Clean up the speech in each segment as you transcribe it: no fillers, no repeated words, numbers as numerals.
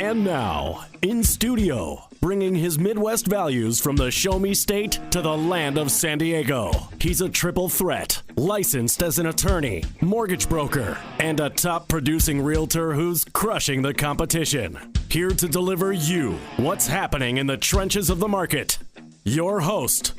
And now, in studio, bringing his Midwest values from the Show Me State to the land of San Diego. He's a triple threat, licensed as an attorney, mortgage broker, and a top producing realtor who's crushing the competition. Here to deliver you what's happening in the trenches of the market. Your host,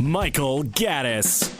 Michael Gaddis.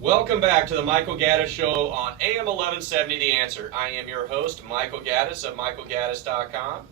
Welcome back to the Michael Gaddis Show on AM 1170 The Answer. I am your host, Michael Gaddis of michaelgaddis.com.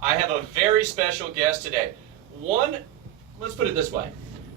I have a very special guest today. Let's put it this way.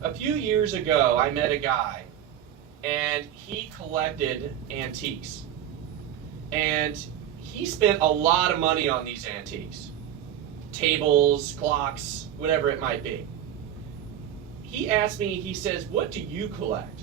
A few years ago, I met a guy, and he collected antiques. And he spent a lot of money on these antiques. Tables, clocks, whatever it might be. He asked me, he says, "What do you collect?"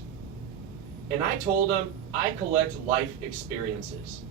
And I told him, I collect life experiences.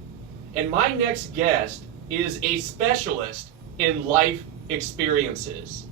And my next guest is a specialist in life experiences.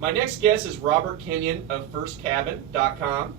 My next guest is Robert Kenyon of firstcabin.com.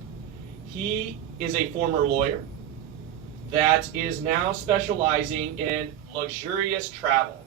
He is a former lawyer that is now specializing in luxurious travel.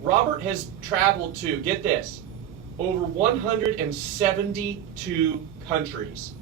Robert has traveled to, get this, over 172 countries.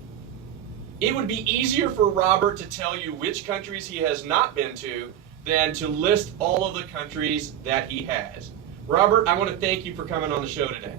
It would be easier for Robert to tell you which countries he has not been to than to list all of the countries that he has. Robert, I want to thank you for coming on the show today.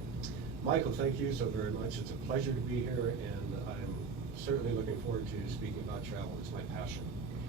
Michael, thank you so very much. It's a pleasure to be here, and I'm certainly looking forward to speaking about travel. It's my passion.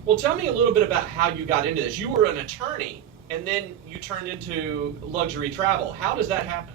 Well, tell me a little bit about how you got into this. You were an attorney, and then you turned into luxury travel. How does that happen?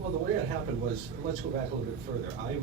Well, the way it happened was, let's go back a little bit further. I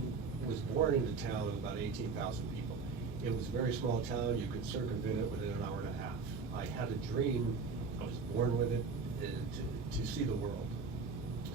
was born into town of about 18,000 people. It was a very small town. You could circumvent it within an hour and a half. I had a dream. I was born with it to see the world.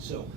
So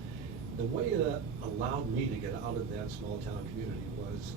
the way that allowed me to get out of that small town community was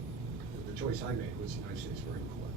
the choice I made was the United States Marine Corps.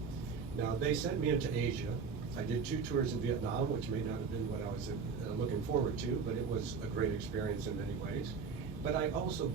Now, they sent me into Asia. I did 2 tours in Vietnam, which may not have been what I was looking forward to, but it was a great experience in many ways. But I also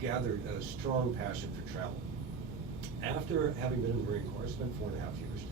gathered a strong passion for travel. After having been in the Marine Corps, I spent 4.5 years,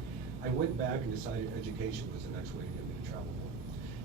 I went back and decided education was the next way to get me to travel more.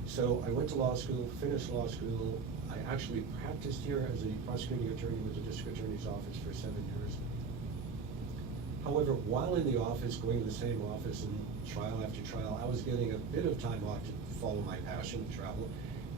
So I went to law school, finished law school. I actually practiced here as a prosecuting attorney with the district attorney's office for 7 years. However, while in the office, going to the same office and trial after trial, I was getting a bit of time off to follow my passion, travel,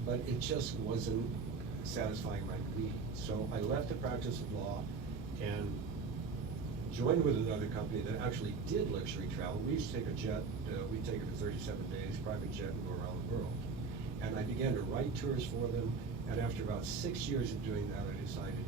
but it just wasn't satisfying my needs. So I left the practice of law and joined with another company that actually did luxury travel. We used to take a jet, we'd take it for 37 days, private jet, and go around the world. And I began to write tours for them, and after about 6 years of doing that, I decided,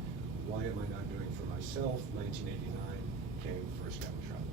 why am I not doing it for myself? 1989 came First Cabin Travel.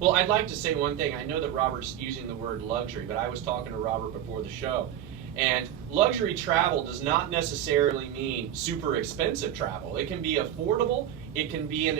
Well, I'd like to say one thing. I know that Robert's using the word luxury, but I was talking to Robert before the show. And luxury travel does not necessarily mean super expensive travel. It can be affordable. It can be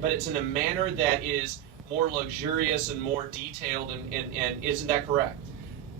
but it's in a manner that is more luxurious and more detailed. And isn't that correct?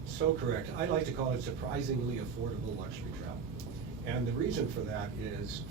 So correct. I like to call it surprisingly affordable luxury travel. And the reason for that is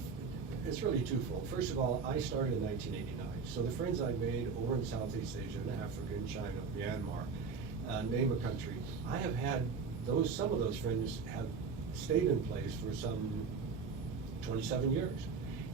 it's really twofold. First of all, I started in 1989. So the friends I made over in Southeast Asia, in Africa, in China, Myanmar, name a country, I have had some of those friends have stayed in place for some 27 years.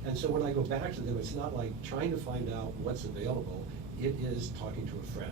And so when I go back to them, it's not like trying to find out what's available, it is talking to a friend.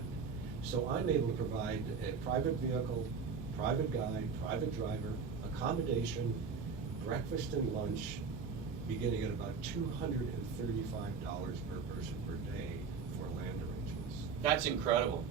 So I'm able to provide a private vehicle, private guide, private driver, accommodation, breakfast and lunch, beginning at about $235 per person per day for land arrangements. That's incredible.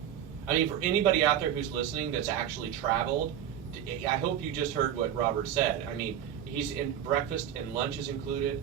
I mean, for anybody out there who's listening that's actually traveled, I hope you just heard what Robert said. I mean, he's in breakfast and lunch is included,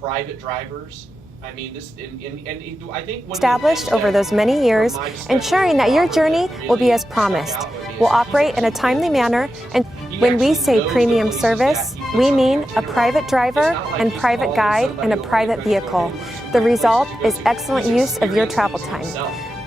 private drivers. I mean, I think established over those many years, ensuring that your journey will be as promised. We'll operate in a timely manner, and when we say premium service, we mean a private driver and private guide and a private vehicle. The result is excellent use of your travel time.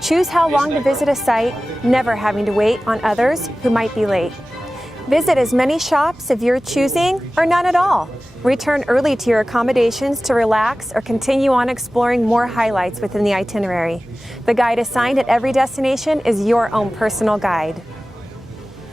Choose how long to visit a site, never having to wait on others who might be late. Visit as many shops of your choosing or none at all. Return early to your accommodations to relax or continue on exploring more highlights within the itinerary. The guide assigned at every destination is your own personal guide.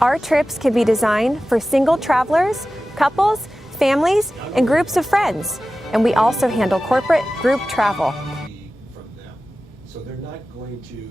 Our trips can be designed for single travelers, couples, families, and groups of friends. And we also handle corporate group travel. From them. So they're not going to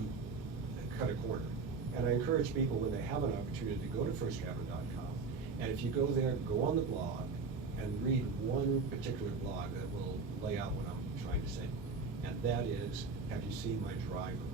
cut a corner. And I encourage people when they have an opportunity to go to firstcabin.com. And if you go there, go on the blog and read one particular blog that will lay out what I'm trying to say. And that is, have you seen my driver?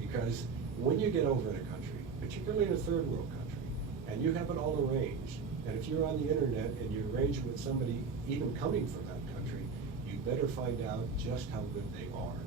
Because when you get over in a country, particularly in a third world country, and you have it all arranged, and if you're on the internet and you arrange with somebody even coming from that country, you better find out just how good they are.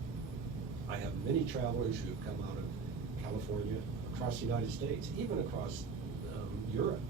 I have many travelers who have come out of California, across the United States, even across Europe.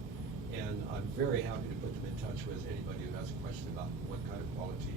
And I'm very happy to put them in touch with anybody who has a question about what kind of quality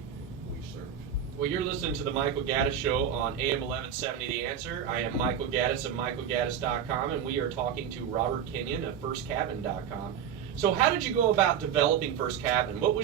we serve. Well, you're listening to the Michael Gaddis Show on AM 1170 The Answer. I am Michael Gaddis of michaelgaddis.com, and we are talking to Robert Kenyon of firstcabin.com. So how did you go about developing First Cabin? What were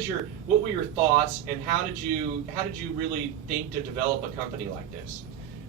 your thoughts, and how did you really think to develop a company like this?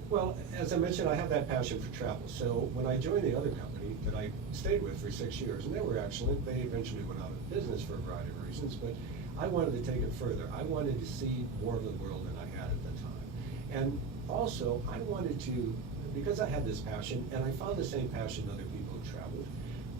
Well, as I mentioned, I have that passion for travel. So when I joined the other company that I stayed with for 6 years, and they were excellent, they eventually went out of business for a variety of reasons, but I wanted to take it further. I wanted to see more of the world than I had at the time. And also, I wanted to, because I had this passion, and I found the same passion in other people who traveled,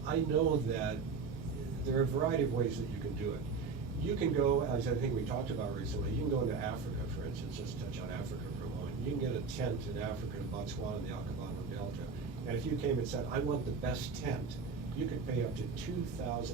I know that there are a variety of ways that you can do it. You can go, as I think we talked about recently, you can go into Africa, for instance, just touch on Africa for a moment. You can get a tent in Africa, in Botswana, in the Okavango Delta. And if you came and said, I want the best tent, you could pay up to $2,800 a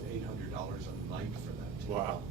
night for that tent. Wow.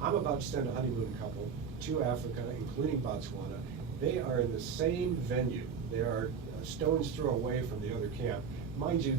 I'm about to send a honeymoon couple to Africa, including Botswana. They are in the same venue. They are a stone's throw away from the other camp. Mind you,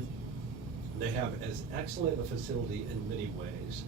they have as excellent a facility in many ways.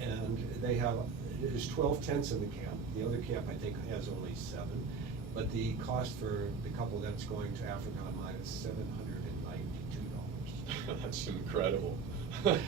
And they have, there's 12 tents in the camp. The other camp, I think, has only 7. But the cost for the couple that's going to Africa on mine is $792. That's incredible. Camps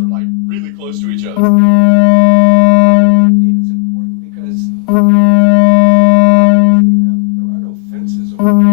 are like really close to each other. I mean, it's important because there are no fences over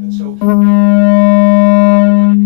and so how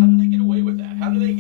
do they get away with that? How do they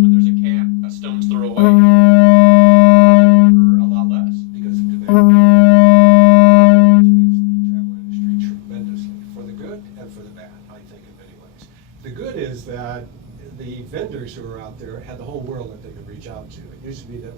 when there's a camp a stone's throw away for a lot less? Because of demand. Changed the travel industry tremendously, for the good and for the bad, I think, in many ways. The good is that the vendors who are out there had the whole world that they could reach out to. It used to be that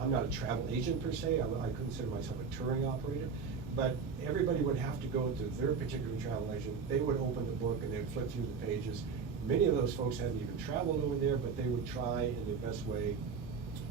I'm not a travel agent per se, I consider myself a touring operator, but everybody would have to go to their particular travel agent. They would open the book and they'd flip through the pages. Many of those folks hadn't even traveled over there, but they would try in their best way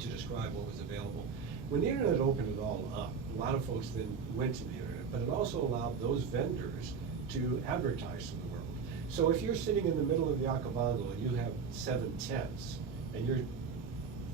to describe what was available. When the internet opened it all up, a lot of folks then went to the internet, but it also allowed those vendors to advertise to the world. So if you're sitting in the middle of the Okavango and you have 7 tents, and you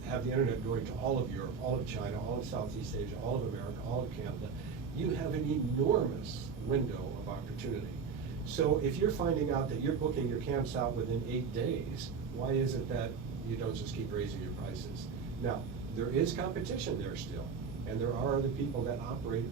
have the internet going to all of Europe, all of China, all of Southeast Asia, all of America, all of Canada, you have an enormous window of opportunity. So if you're finding out that you're booking your camps out within 8 days, why is it that you don't just keep raising your prices? Now, there is competition there still, and there are other people that operate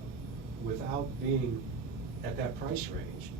without being at that price range.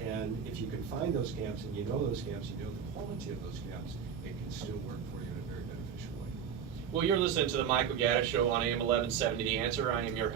And if you can find those camps and you know those camps, you know the quality of those camps, it can still work for you in a very beneficial way. Well, you're listening to the Michael Gaddis Show on AM 1170 The Answer. I am your host.